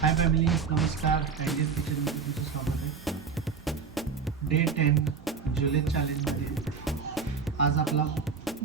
Hi family, नमस्कार. Ideal किचनमध्ये तुमचं स्वागत आहे. डे 10 जुलै चॅलेंजमध्ये आज आपला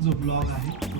जो ब्लॉग आहे तो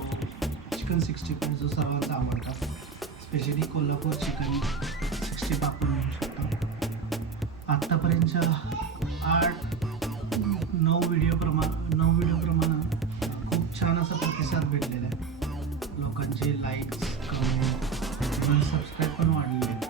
चिकन 65 जो सर्वांचा आवडता, स्पेशली कोल्हापूर चिकन 65 आपण म्हणू शकता. आत्तापर्यंतच्या 9 व्हिडिओप्रमाणे खूप छान असा प्रतिसाद भेटलेला आहे. लोकांचे लाईक्स, कमेंट आणि सबस्क्राईब पण वाढलेले आहेत.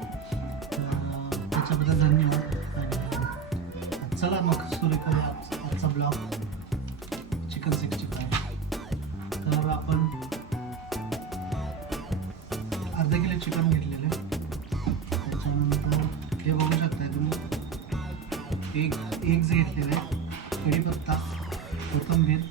त्याच्याबद्दल धन्यवाद. आणि चला मग सुरू करूया आजचा ब्लॉग चिकन 65. तर आपण अर्धा किलो चिकन घेतलेलं आहे. त्याच्यानंतर हे बघू शकताय तुम्ही, एक एग्ज घेतलेलं आहे, कढीपत्ता, कोथिंबीर,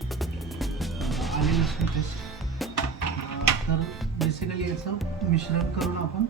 आले लसूण पेस्ट. तर बेसिकली याचं मिश्रण करून आपण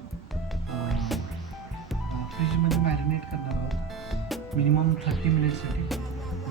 फ्रीजमध्ये मॅरिनेट करणार आहोत मिनिमम 30 मिनिट्ससाठी.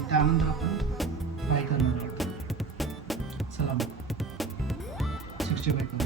त्यानंतर आपण फ्राय करणार आहोत. चला मग 65 करू.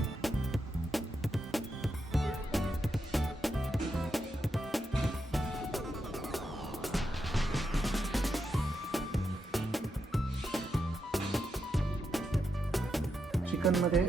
चिकनमध्ये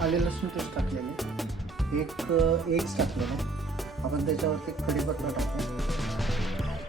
आले लसूण पेस्ट टाकलेले, एक एग्स टाकलेले. आपण त्याच्यावरती कढीपत्ता टाकू,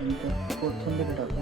नंतर कोथिंबीर टाकू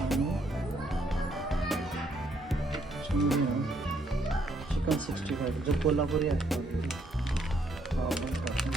आणि चिकन 65 जो कोल्हापुरी आहे हा आपण टाकू.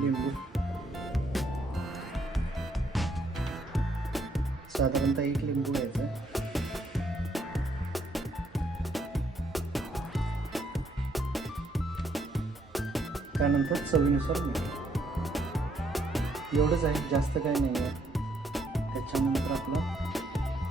लिंबू साधारणतः 1 लिंबू घ्यायचा. त्यानंतर चवीनुसार मीठ. एवढंच आहे, जास्त काही नाही आहे. त्याच्यानंतर आपला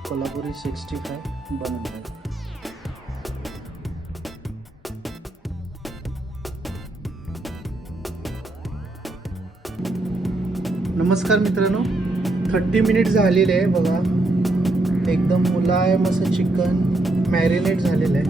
कोल्हापुरी 65 बनून जाईल. नमस्कार मित्रांनो, 30 मिनिट झालेले आहे बघा. एकदम मुलायम असं चिकन मॅरिनेट झालेलं आहे.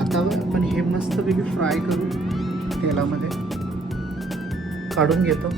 आता आपण हे मस्तपैकी फ्राय करू तेलामध्ये, काढून घेतो.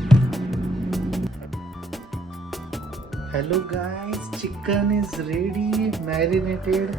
Hello guys, chicken is ready, marinated.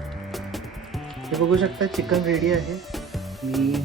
हे बघू शकता, चिकन रेडी आहे. मी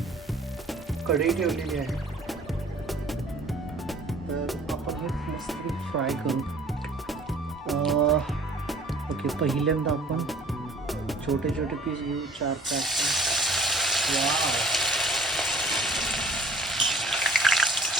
कढई ठेवलेली आहे. तर आपण हे मस्त फ्राय करू. ओके, पहिल्यांदा आपण छोटे छोटे पीस घेऊ, 4-5. वाव,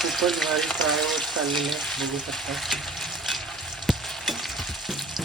खूपच भारी फ्राय होत चाललेलं आहे, बघू शकता.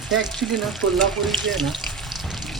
हे ॲक्च्युली ना कोल्हापुरी जे आहे ना,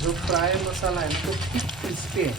जो फ्राय मसाला आहे तो खूप क्रिस्पी आहे.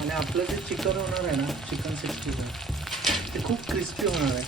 आणि आपलं जे चिकन होणार आहे ना, चिकन 65 ते खूप क्रिस्पी होणार आहे.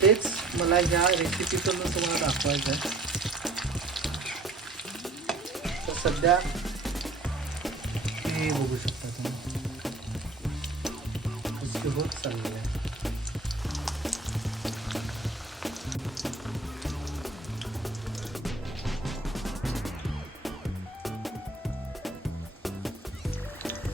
तेच मला ह्या रेसिपीतून तुम्हाला दाखवायचं आहे. तर सध्या हे बघू शकता तुम्ही, क्रिस्पी होत चाललेलं आहे.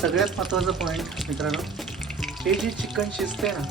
सगळ्यात महत्त्वाचा पॉईंट मित्रांनो, हे जे चिकन शिजते ना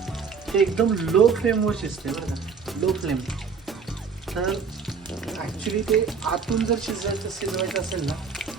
ते एकदम लो फ्लेमवर शिजते बरं का, लो फ्लेम. तर ॲक्च्युली ते आतून जर शिजवायचं असेल ना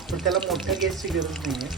तर त्याला मोठ्या गॅसची गरज नाही आहे.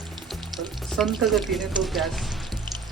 तर संथ गतीने तो गॅस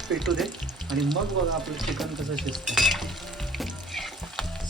पेटू दे आणि मग बघा आपलं चिकन कसं शिजतं.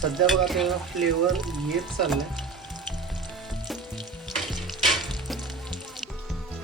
सध्या बघा त्याला फ्लेवर येत चाललाय.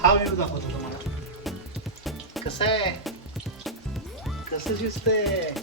हा व्ह्यू दाखवतो तुम्हाला कसं आहे, कसं शिजतंय.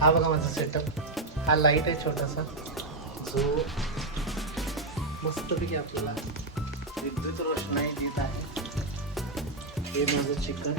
हा बघा माझा सेटअप. हा लाईट आहे छोटासा, जो मस्तपैकी आपल्याला विद्युत रोषणाई देत आहे. हे माझं चिकन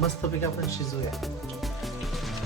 मस्तपैकी आपण शिजवूया.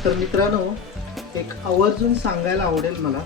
तर मित्रांनो, एक आवर्जून सांगायला आवडेल मला,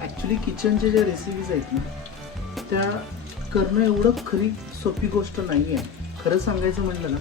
ॲक्च्युली किचनच्या ज्या रेसिपीज आहेत ना त्या करणं एवढं खरी सोपी गोष्ट नाही आहे. खरं सांगायचं म्हटलं ना,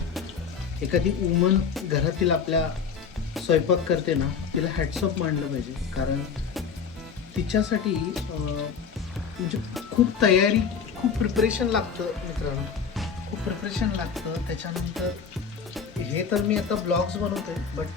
एखादी वुमन घरातील आपल्या स्वयंपाक करते ना, तिला हॅट्सअप मानलं पाहिजे. कारण तिच्यासाठी म्हणजे खूप तयारी, खूप प्रिपरेशन लागतं मित्रांनो, खूप प्रिपरेशन लागतं. त्याच्यानंतर हे तर मी आता ब्लॉग्स बनवतोय, बट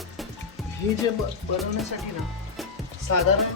हे जे बनवण्यासाठी ना साधारण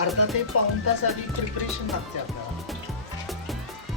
अर्धा ते पाऊण तास आधी प्रिपरेशन लागते आपल्याला.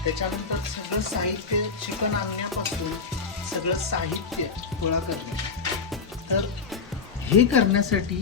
त्याच्यानंतर सगळं साहित्य, चिकन आणण्यापासून सगळं साहित्य गोळा करणे. तर हे करण्यासाठी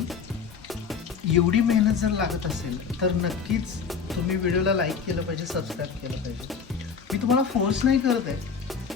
एवढी मेहनत जर लागत असेल तर नक्कीच तुम्ही व्हिडिओला लाईक केलं पाहिजे, सबस्क्राईब केलं पाहिजे. मी तुम्हाला फोर्स नाही करत आहे,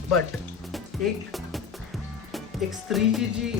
बट एक स्त्रीची जी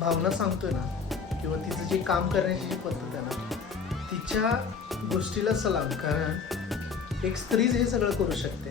भावना सांगतोय ना, किंवा तिचं जे काम करण्याची जी पद्धत आहे ना, तिच्या गोष्टीला सलाम. कारण एक स्त्रीच हे सगळं करू शकते.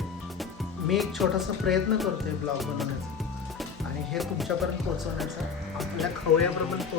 मी एक छोटासा प्रयत्न करतोय ब्लॉग बनवण्याचा, आणि हे तुमच्यापर्यंत पोहोचवण्याचा, आपल्या खवयापर्यंत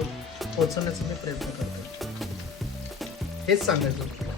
पोहोचवण्याचा मी प्रयत्न करतो. हेच सांगायचं होतं.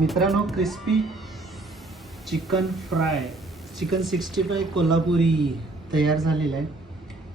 मित्रांनो, crispy chicken fry, chicken 65 Kolhapuri तयार झालेलं आहे.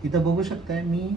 इथं बघू शकताय मी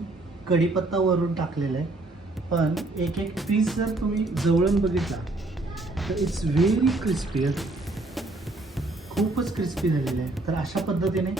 कढीपत्ता वरून टाकलेला आहे. पण एक एक पीस जर तुम्ही जवळून बघितला तर इट्स व्हेरी क्रिस्पी, खूपच क्रिस्पी झालेलं आहे. तर अशा पद्धतीने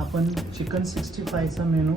आपण चिकन 65चा मेनू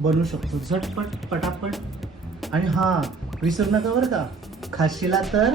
बनवू शकतो, झटपट पटापट. आणि हां, विसरू नका बरं का, खाशीला तर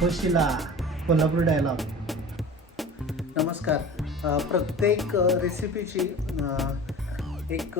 होशीला, कोल्हापूर डायलॉग. नमस्कार. प्रत्येक रेसिपीची एक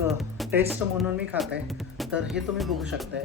टेस्ट म्हणून मी खात आहे. तर हे तुम्ही बघू शकताय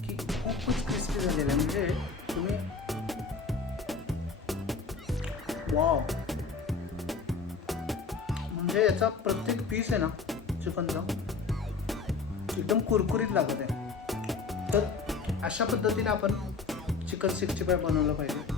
की खूपच क्रिस्पी झालेलं आहे. म्हणजे तुम्ही वाव, म्हणजे याचा प्रत्येक पीस आहे ना चिकनचा एकदम कुरकुरीत लागत आहे. तर अशा पद्धतीने आपण चिकन 65 बनवलं पाहिजे.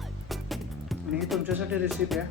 आणि ही तुमच्यासाठी रेसिपी आहे.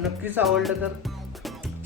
नक्कीच आवडलं तर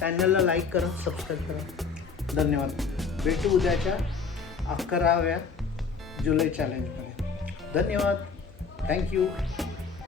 चॅनलला लाईक करा, सबस्क्राईब करा. धन्यवाद. भेटू उद्याच्या 11व्या जुलै चॅलेंजमध्ये. धन्यवाद. थँक्यू.